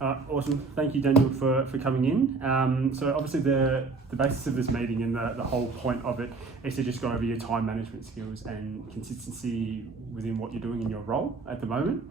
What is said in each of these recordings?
Awesome. Thank you, Daniel, for coming in. So obviously the basis of this meeting and the whole point of it is to just go over your time management skills and consistency within what you're doing in your role at the moment.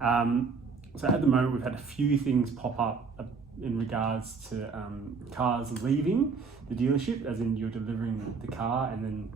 So at the moment we've had a few things pop up in regards to cars leaving the dealership, as in you're delivering the car and then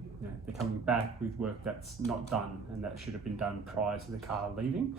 they're coming back with work that's not done and that should have been done prior to the car leaving.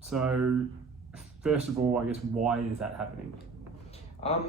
So first of all, I guess, why is that happening? I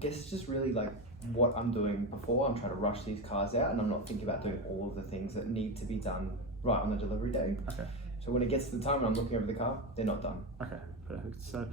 guess it's just really like what I'm doing before. I'm trying to rush these cars out and I'm not thinking about doing all of the things that need to be done right on the delivery day. Okay. So when it gets to the time and I'm looking over the car, they're not done. Okay, perfect. So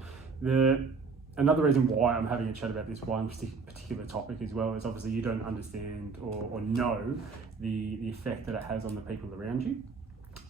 another reason why I'm having a chat about this one particular topic as well is obviously you don't understand or know the effect that it has on the people around you.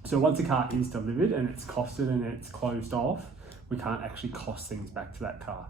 So once a car is delivered and it's costed and it's closed off, we can't actually cost things back to that car.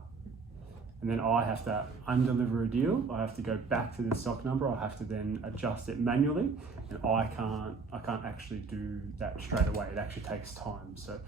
And then I have to undeliver a deal. I have to go back to the stock number. I have to then adjust it manually, and I can't actually do that straight away. It actually takes time. So,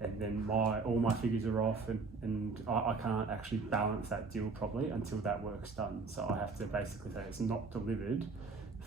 and then all my figures are off, and I can't actually balance that deal properly until that work's done. So I have to basically say it's not delivered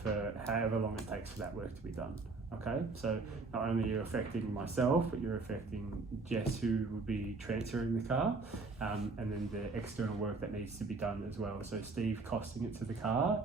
for however long it takes for that work to be done. Okay, so not only you're affecting myself, but you're affecting Jess, who would be transferring the car, and then the external work that needs to be done as well. So Steve costing it to the car,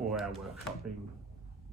or our workshop being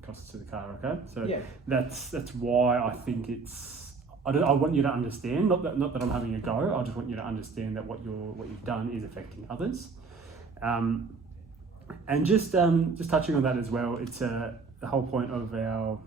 costed to the car. Okay, so yeah, that's why I think it's. I want you to understand, not that I'm having a go. I just want you to understand that what you've done is affecting others, and just touching on that as well. It's the whole point of our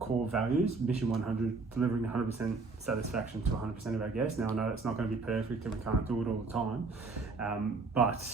core values, Mission 100, delivering 100% satisfaction to 100% of our guests. Now I know it's not going to be perfect and we can't do it all the time, but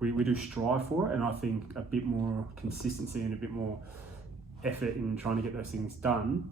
we do strive for it, and I think a bit more consistency and a bit more effort in trying to get those things done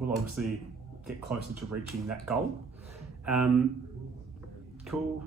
will obviously get closer to reaching that goal. Cool.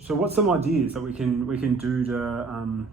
So what's some ideas that we can do to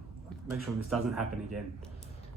make sure this doesn't happen again?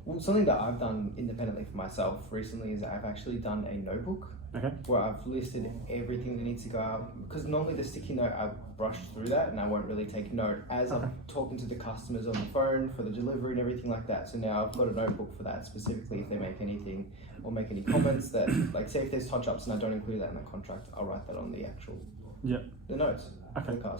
Well, something that I've done independently for myself recently is I've actually done a notebook. Okay. Where I've listed everything that needs to go out, because normally the sticky note, I brush through that and I won't really take note as I'm talking to the customers on the phone for the delivery and everything like that. So now I've got a notebook for that, specifically if they make anything or make any comments that, like, say if there's touch-ups and I don't include that in the contract, I'll write that on the actual the notes for the car,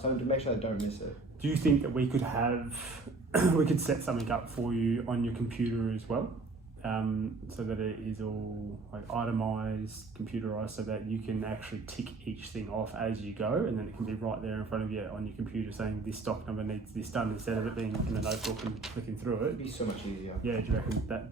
so to make sure I don't miss it. Do you think that we could set something up for you on your computer as well, so that it is all like itemized, computerized, so that you can actually tick each thing off as you go, and then it can be right there in front of you on your computer saying this stock number needs this done, instead of it being in the notebook and flicking through it? It'd be so much easier. Yeah, do you reckon that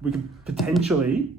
we could potentially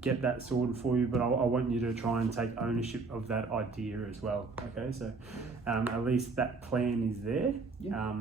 get that sorted for you? But I want you to try and take ownership of that idea as well. Okay, so at least that plan is there. Yeah.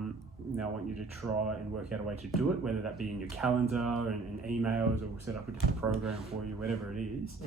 Now I want you to try and work out a way to do it, whether that be in your calendar and emails, or we'll set up a different program for you, whatever it is.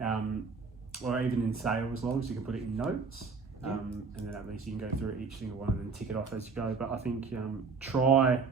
Or even in sales logs, you can put it in notes, and then at least you can go through each single one and then tick it off as you go. But I think try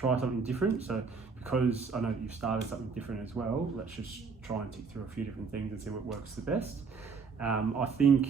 something different. So because I know that you've started something different as well, let's just try and tick through a few different things and see what works the best. I think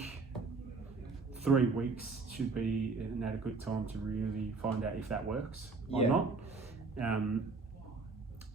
3 weeks should be an adequate time to really find out if that works or not. And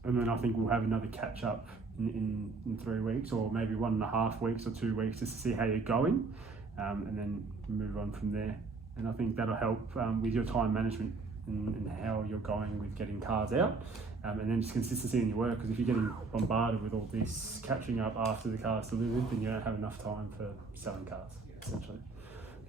then I think we'll have another catch up in 3 weeks, or maybe 1.5 weeks or 2 weeks, just to see how you're going, and then move on from there. And I think that'll help with your time management and how you're going with getting cars out, and then just consistency in your work, because if you're getting bombarded with all this catching up after the car's delivered, then you don't have enough time for selling cars, essentially.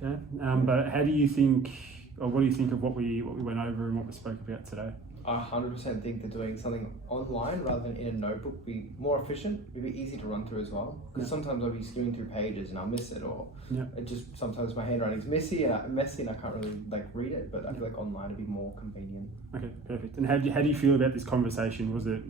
Yeah. But how do you think, or what do you think of what we went over and what we spoke about today? I 100% think that doing something online rather than in a notebook would be more efficient. It'd be easy to run through as well, because sometimes I'll be skimming through pages and I'll miss it, or it just sometimes my handwriting's messy and I can't really read it. But I feel like online would be more convenient. Okay, perfect. And how do you feel about this conversation? Was it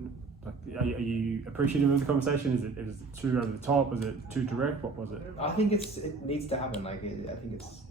are you appreciative of the conversation? Is it too over the top? Was it too direct? What was it? I think it needs to happen. I think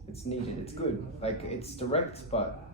it's needed. It's good. Like, it's direct, but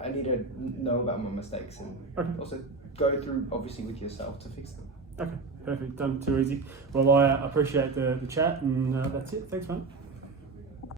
I need to know about my mistakes and also go through, obviously, with yourself to fix them. Okay, perfect. Done. Too easy. Well, I appreciate the chat, and that's it. Thanks, mate.